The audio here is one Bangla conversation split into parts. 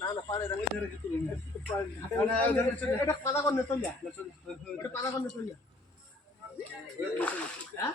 না না পারে না ধরে কি তুলে এটা পালা করনে চল যা এটা পালা করনে চল যা হ্যাঁ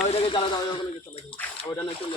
ওইটাকে চালা দাও ওখানে কি চলে ওইটা না চলে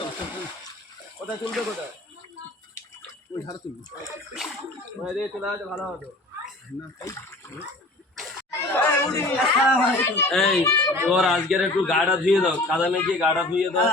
ওটা চলবে কোথায় ওই ধারে চলবে ওই রে চলে আসে ভালো হতো না এই ওর আজকের একটু গাড়া ধুয়ে দাও কাদা মেখে গাড়া ধুয়ে দাও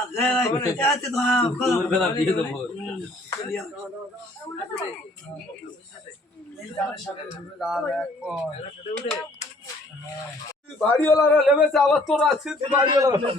তোমার বেলা দিয়ে দেবো বাড়িওয়ালারা নেমেছে আবার তোরা আসছিস বাড়িওয়ালারা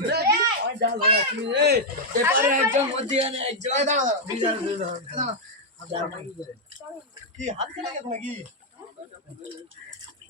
কি হাত খেলা গেছে নাকি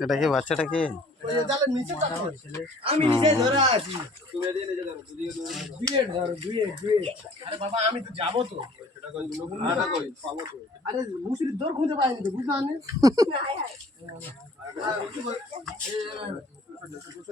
এটা কি বাচ্চাটা কি আমি নিচে ধরে আছি আরে বাবা আমি তো যাবো তো আরে মুসির দর খুঁজে পাইনি তো বুঝলা না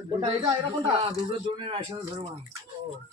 কোনটা এটা এটা কোনটা দুটো জনের একসাথে ধরবা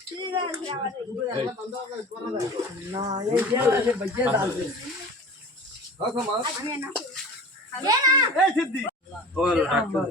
ঠিক আছে না এই যে আছে বাজে ডালছে দেখো মা আমি না আরে না এই সিদ্ধি ওর ডাক্তার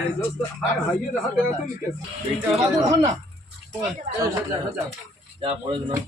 এই দোস্ত হাইয়ের হাতে আছে নি কেস এখন না যা পড়ে দিলাম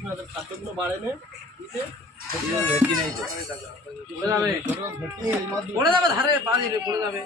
আমাদের খাদ্যগুলো বাড়ে নে দিতে ভেটকি নেই তো পড়ে যাবে ধারে পানি পড়ে যাবে